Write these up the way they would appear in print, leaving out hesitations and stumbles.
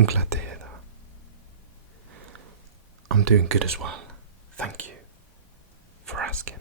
I'm glad to hear that. I'm doing good as well. Thank you for asking.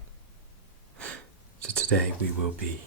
So today we will be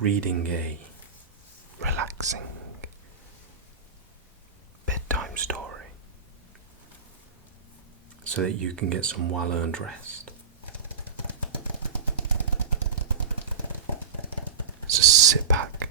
reading a relaxing bedtime story so that you can get some well-earned rest. So sit back,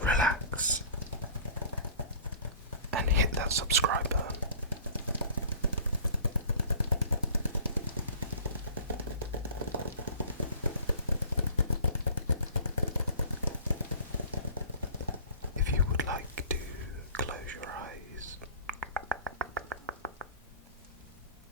relax, and hit that subscribe button. If you would like to close your eyes,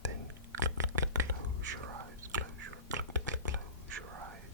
then close your eyes, close your eyes,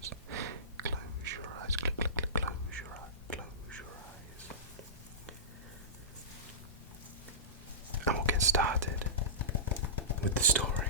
close your eyes, close your eyes, close your eyes. And we'll get started with the story.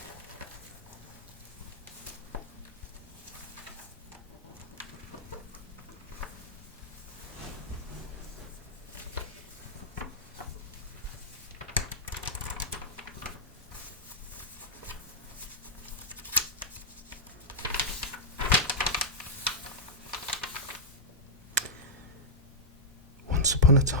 Once upon a time,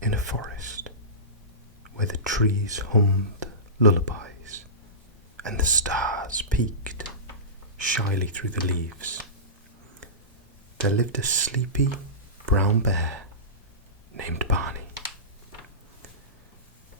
in a forest, where the trees hummed lullabies and the stars peeked shyly through the leaves, there lived a sleepy brown bear named Barney.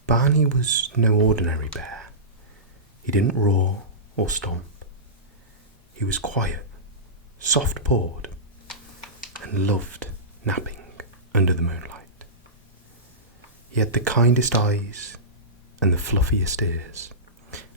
Barney was no ordinary bear. He didn't roar or stomp. He was quiet, soft-pawed, and loved napping under the moonlight. He had the kindest eyes and the fluffiest ears,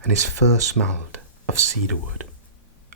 and his fur smelled of cedarwood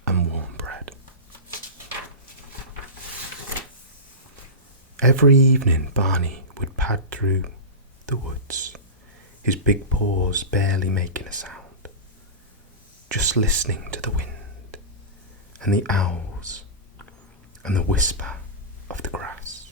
and warm bread. Every evening Barney would pad through the woods, his big paws barely making a sound, just listening to the wind and the owls and the whisper of the grass.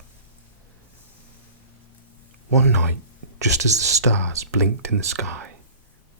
One night, just as the stars blinked in the sky,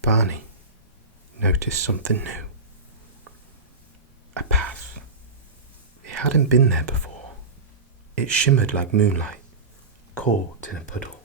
Barney noticed something new. A path. It hadn't been there before. It shimmered like moonlight, caught in a puddle,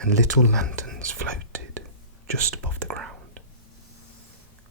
and little lanterns floated just above the ground,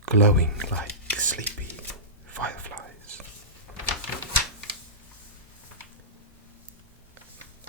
glowing like sleepy fireflies.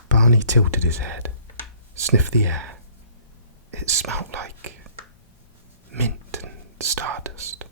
Barney tilted his head, sniffed the air. It smelt like mint and stardust.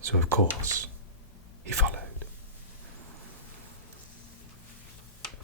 So of course, he followed.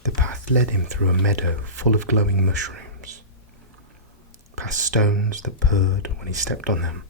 The path led him through a meadow full of glowing mushrooms, past stones that purred when he stepped on them,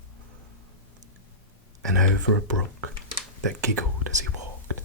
and over a brook that giggled as he walked.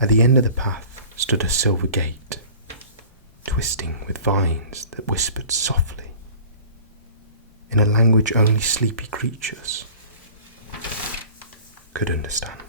At the end of the path stood a silver gate, twisting with vines that whispered softly, in a language only sleepy creatures could understand.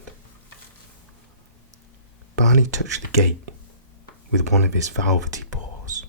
Barney touched the gate with one of his velvety paws,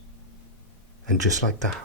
and just like that,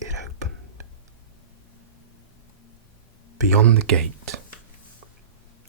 it opened. Beyond the gate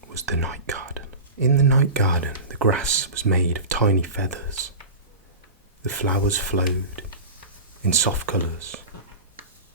was the night garden. In the night garden, the grass was made of tiny feathers. The flowers flowed in soft colours,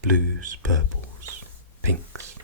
blues, purples, pinks,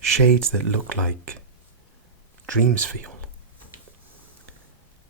shades that looked like dreams feel.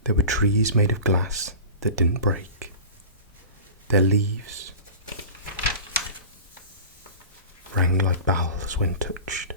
There were trees made of glass that didn't break. Their leaves rang like bells when touched,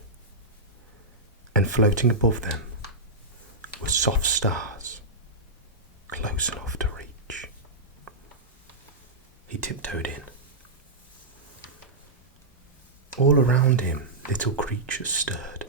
and floating above them were soft stars, close enough to reach. He tiptoed in. All around him, little creatures stirred.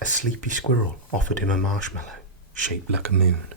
A sleepy squirrel offered him a marshmallow shaped like a moon.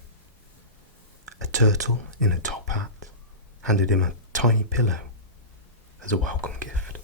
A turtle in a top hat handed him a tiny pillow as a welcome gift.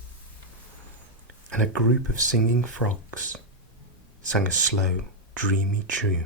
And a group of singing frogs sang a slow, dreamy tune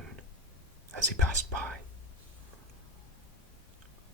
as he passed by.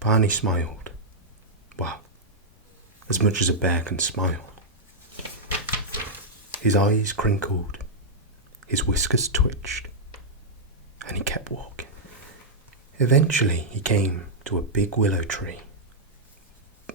Barney smiled. Well, as much as a bear can smile. His eyes crinkled, his whiskers twitched, and he kept walking. Eventually he came to a big willow tree,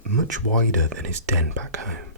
much wider than his den back home,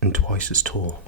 and twice as tall.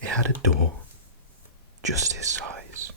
It had a door just his size,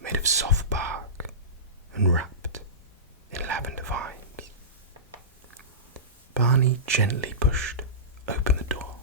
made of soft bark and wrapped in lavender vines. Barney gently pushed open the door.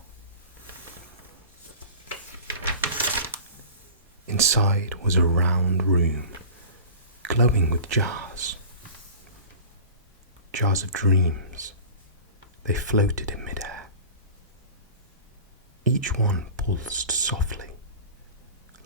Inside was a round room, glowing with jars. Jars of dreams. They floated in midair. Each one pulsed softly,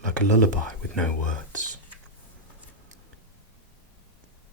like a lullaby with no words.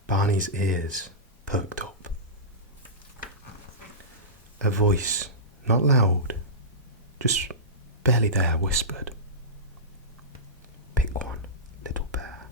Barney's ears perked up. A voice, not loud, just barely there, whispered, "Pick one, little bear."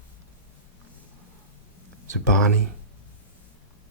So Barney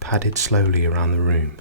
padded slowly around the room,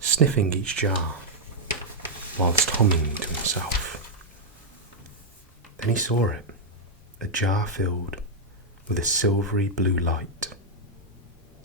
sniffing each jar, whilst humming to himself. Then he saw it, a jar filled with a silvery blue light.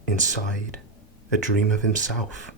Inside, a dream of himself,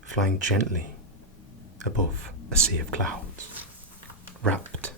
flying gently above a sea of clouds, wrapped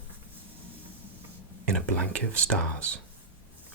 in a blanket of stars,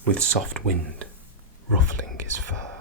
with soft wind ruffling his fur.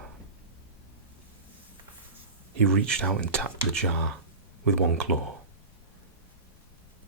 He reached out and tapped the jar with one claw.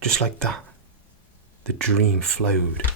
Just like that, the dream flowed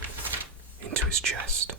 into his chest.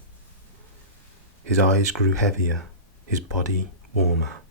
His eyes grew heavier, his body warmer,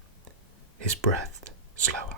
his breath slower.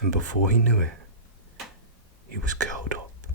And before he knew it, he was curled up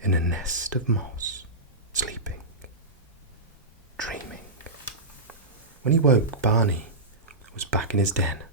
in a nest of moss, sleeping, dreaming. When he woke, Barney was back in his den.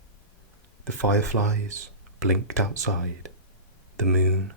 The fireflies blinked outside. The moon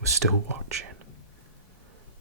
was still watching.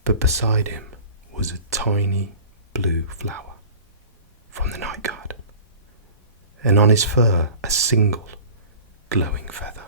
But beside him was a tiny blue flower from the night garden, and on his fur a single glowing feather.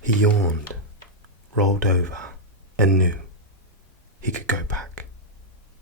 He yawned, rolled over, and knew he could go back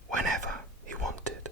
whenever he wanted.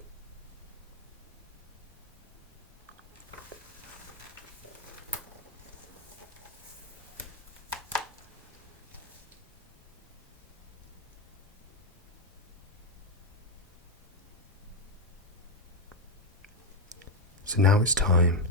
So now it's time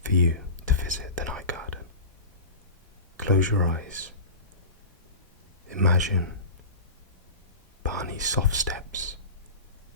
for you to visit the night garden. Close your eyes. Imagine Barney's soft steps,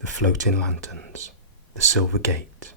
the floating lanterns, the silver gate,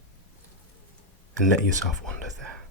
and let yourself wander there.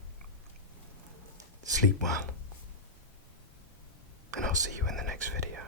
Sleep well, and I'll see you in the next video.